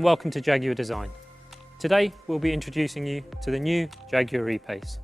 and welcome to Jaguar Design. Today we'll be introducing you to the new Jaguar E-Pace.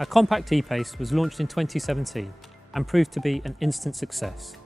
Our compact E-Pace was launched in 2017 and proved to be an instant success.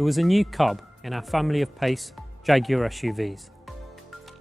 It was a new cub in our family of Pace Jaguar SUVs,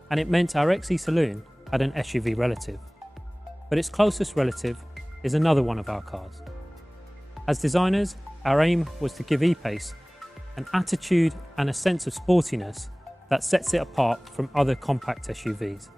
and it meant our XE Saloon had an SUV relative. But its closest relative is another one of our cars. As designers, our aim was to give E-Pace an attitude and a sense of sportiness that sets it apart from other compact SUVs.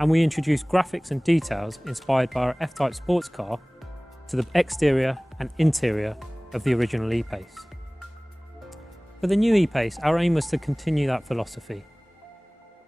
And we introduced graphics and details inspired by our F-Type sports car to the exterior and interior of the original E-Pace. For the new E-Pace, our aim was to continue that philosophy.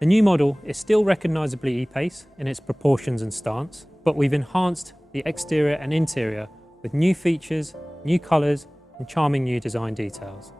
The new model is still recognisably E-Pace in its proportions and stance, but we've enhanced the exterior and interior with new features, new colours and charming new design details.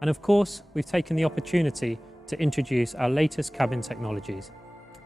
And of course, we've taken the opportunity to introduce our latest cabin technologies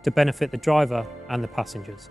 to benefit the driver and the passengers.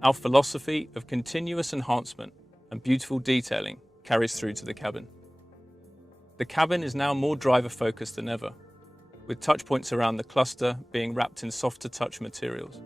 Our philosophy of continuous enhancement and beautiful detailing carries through to the cabin. The cabin is now more driver-focused than ever, with touchpoints around the cluster being wrapped in softer touch materials.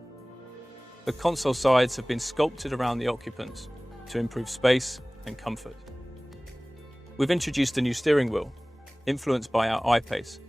The console sides have been sculpted around the occupants to improve space and comfort. We've introduced a new steering wheel, influenced by our I-Pace,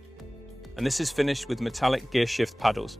and this is finished with metallic gear shift paddles.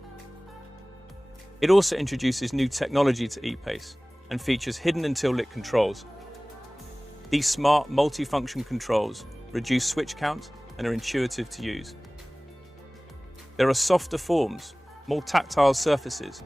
It also introduces new technology to E-Pace and features hidden until lit controls. These smart multi-function controls reduce switch count and are intuitive to use. There are softer forms, more tactile surfaces,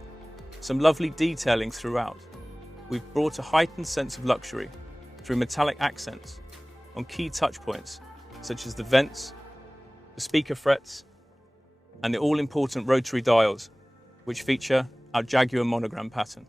some lovely detailing throughout. We've brought a heightened sense of luxury through metallic accents on key touch points such as the vents, the speaker frets, and the all-important rotary dials, which feature our Jaguar monogram pattern,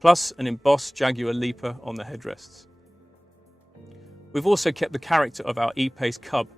plus an embossed Jaguar leaper on the headrests. We've also kept the character of our E-Pace cub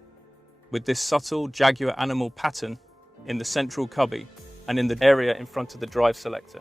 with this subtle Jaguar animal pattern in the central cubby and in the area in front of the drive selector.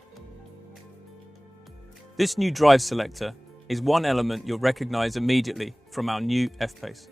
This new drive selector is one element you'll recognise immediately from our new F-Pace.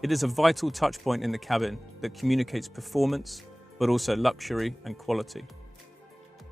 It is a vital touchpoint in the cabin that communicates performance, but also luxury and quality.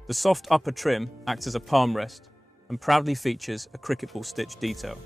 The soft upper trim acts as a palm rest and proudly features a cricket ball stitch detail.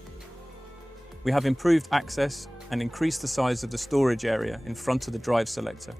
We have improved access and increased the size of the storage area in front of the drive selector.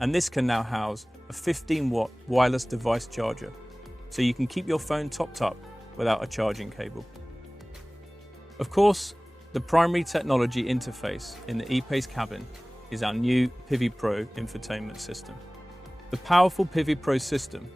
And this can now house a 15-watt wireless device charger, so you can keep your phone topped up without a charging cable. Of course, the primary technology interface in the E-Pace cabin is our new Pivi Pro infotainment system. The powerful Pivi Pro system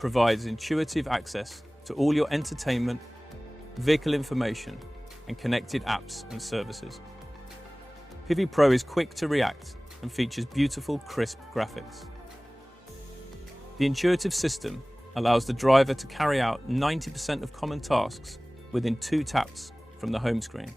provides intuitive access to all your entertainment, vehicle information, and connected apps and services. Pivi Pro is quick to react and features beautiful, crisp graphics. The intuitive system allows the driver to carry out 90% of common tasks within 2 taps from the home screen,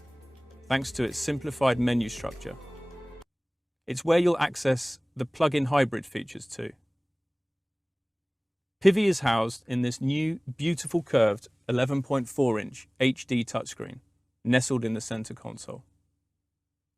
thanks to its simplified menu structure. It's where you'll access the plug-in hybrid features too. Pivi is housed in this new, beautiful curved 11.4-inch HD touchscreen, nestled in the center console.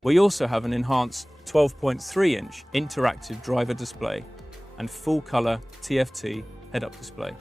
We also have an enhanced 12.3-inch interactive driver display and full-color TFT head-up display.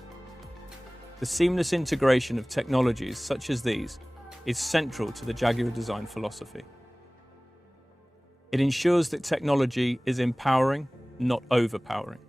The seamless integration of technologies such as these is central to the Jaguar design philosophy. It ensures that technology is empowering, not overpowering.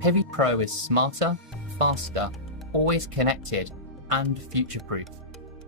Pivi Pro is smarter, faster, always connected, and future-proof,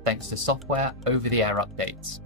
thanks to software over-the-air updates.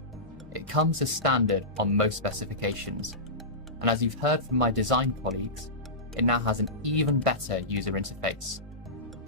It comes as standard on most specifications, and as you've heard from my design colleagues, it now has an even better user interface.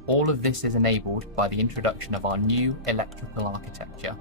All of this is enabled by the introduction of our new electrical architecture,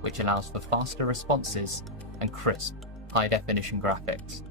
which allows for faster responses and crisp, high-definition graphics.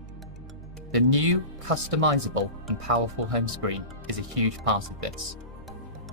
The new, customizable and powerful home screen is a huge part of this.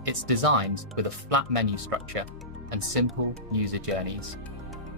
It's designed with a flat menu structure and simple user journeys.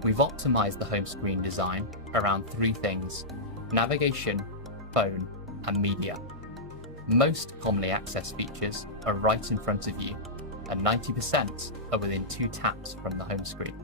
We've optimized the home screen design around 3 things: navigation, phone, and media. Most commonly accessed features are right in front of you, and 90% are within 2 taps from the home screen.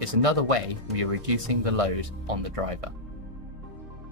It's another way we are reducing the load on the driver.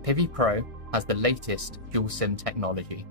Pivi Pro has the latest dual SIM technology.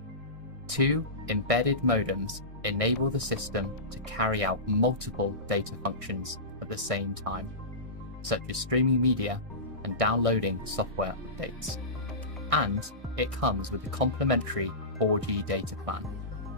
2 embedded modems enable the system to carry out multiple data functions at the same time, such as streaming media and downloading software updates. And it comes with a complimentary 4G data plan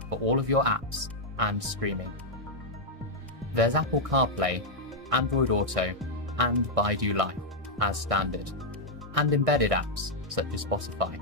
for all of your apps and streaming. There's Apple CarPlay, Android Auto, and Baidu Life as standard, and embedded apps such as Spotify.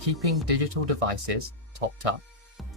Keeping digital devices topped up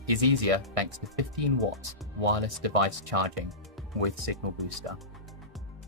is easier thanks to 15-watt wireless device charging with Signal Booster.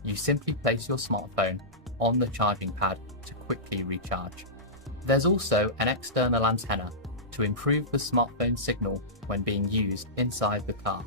You simply place your smartphone on the charging pad to quickly recharge. There's also an external antenna to improve the smartphone signal when being used inside the car.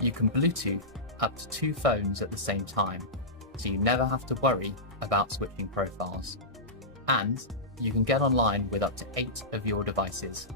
You can Bluetooth up to 2 phones at the same time, so you never have to worry about switching profiles. And you can get online with up to 8 of your devices,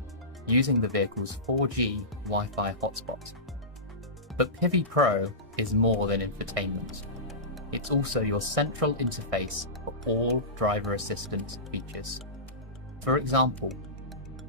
using the vehicle's 4G Wi-Fi hotspot. But Pivi Pro is more than infotainment. It's also your central interface for all driver assistance features. For example,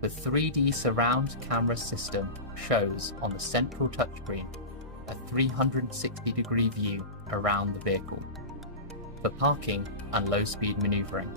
the 3D surround camera system shows on the central touchscreen a 360-degree view around the vehicle for parking and low-speed maneuvering.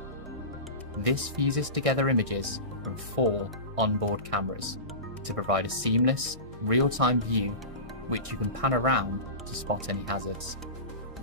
This fuses together images from 4 onboard cameras to provide a seamless, real-time view which you can pan around to spot any hazards.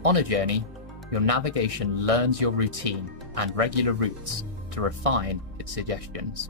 On a journey, your navigation learns your routine and regular routes to refine its suggestions.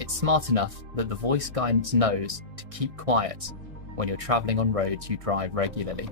It's smart enough that the voice guidance knows to keep quiet when you're travelling on roads you drive regularly.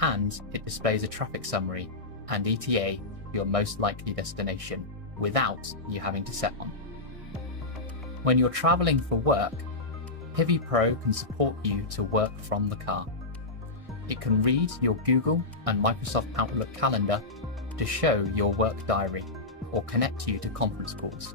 And it displays a traffic summary and ETA for your most likely destination without you having to set one. When you're travelling for work, Pivi Pro can support you to work from the car. It can read your Google and Microsoft Outlook calendar to show your work diary or connect you to conference calls,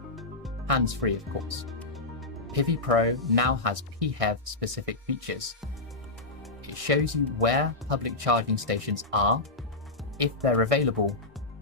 hands-free of course. Pivi Pro now has PHEV specific features. It shows you where public charging stations are, if they're available,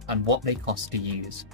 and what they cost to use.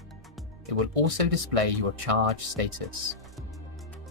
It will also display your charge status.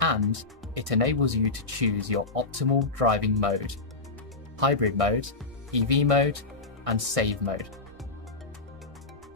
And it enables you to choose your optimal driving mode: hybrid mode, EV mode, and save mode.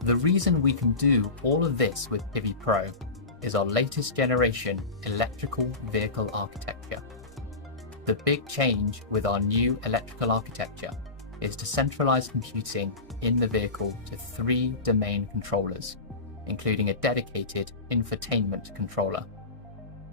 The reason we can do all of this with Pivi Pro is our latest generation electrical vehicle architecture. The big change with our new electrical architecture is to centralize computing in the vehicle to 3 domain controllers, including a dedicated infotainment controller.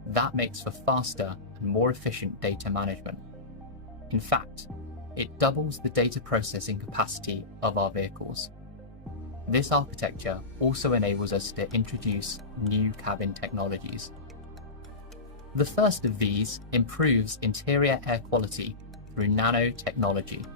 That makes for faster and more efficient data management. In fact, it doubles the data processing capacity of our vehicles. This architecture also enables us to introduce new cabin technologies. The first of these improves interior air quality through nanotechnology,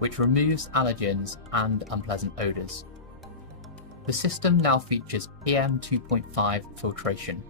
which removes allergens and unpleasant odours. The system now features PM2.5 filtration,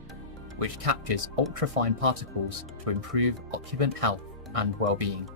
which captures ultrafine particles to improve occupant health and well-being.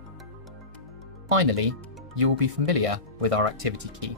Finally, you will be familiar with our activity key.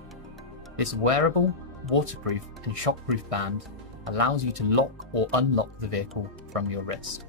This wearable, waterproof and shockproof band allows you to lock or unlock the vehicle from your wrist.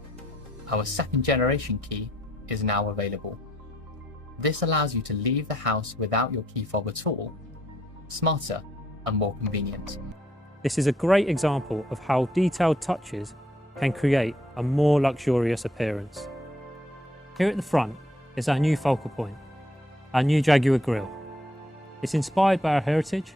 Our second generation key is now available. This allows you to leave the house without your key fob at all, smarter and more convenient. This is a great example of how detailed touches can create a more luxurious appearance. Here at the front is our new focal point, our new Jaguar grille. It's inspired by our heritage,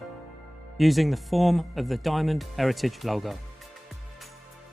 using the form of the Diamond Heritage logo.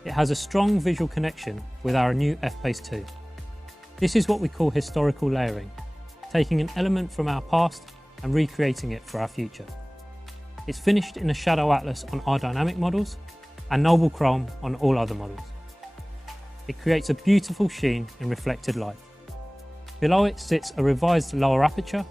It has a strong visual connection with our new F-Pace 2. This is what we call historical layering, taking an element from our past and recreating it for our future. It's finished in a shadow atlas on our dynamic models and noble chrome on all other models. It creates a beautiful sheen in reflected light. Below it sits a revised lower aperture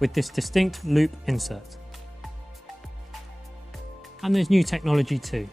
with this distinct loop insert. And there's new technology too.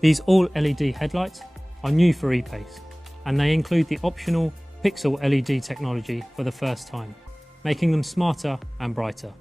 These all LED headlights are new for E-Pace, and they include the optional pixel LED technology for the first time, making them smarter and brighter.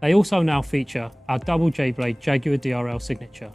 They also now feature our double J-blade Jaguar DRL signature,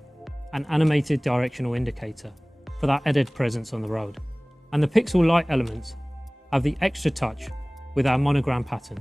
an animated directional indicator for that added presence on the road. And the pixel light elements have the extra touch with our monogram pattern.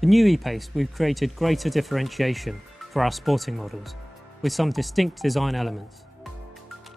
The new E-Pace, we've created greater differentiation for our sporting models with some distinct design elements.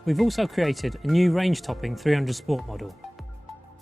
We've also created a new range-topping 300 Sport model.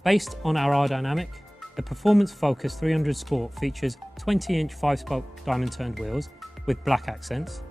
Based on our R-Dynamic, the performance-focused 300 Sport features 20-inch 5-spoke diamond-turned wheels with black accents.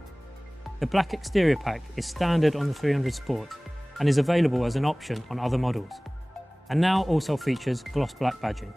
The black exterior pack is standard on the 300 Sport and is available as an option on other models, and now also features gloss black badging.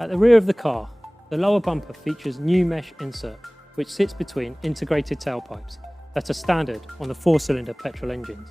At the rear of the car, the lower bumper features new mesh insert which sits between integrated tailpipes that are standard on the 4-cylinder petrol engines.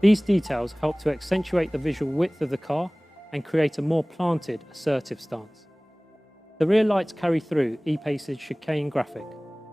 These details help to accentuate the visual width of the car and create a more planted, assertive stance. The rear lights carry through E-Pace's chicane graphic,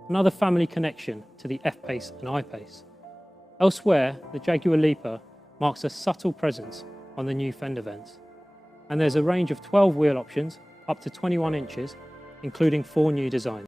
another family connection to the F-Pace and I-Pace. Elsewhere, the Jaguar Leaper marks a subtle presence on the new fender vents, and there's a range of 12 wheel options up to 21 inches, including 4 new designs.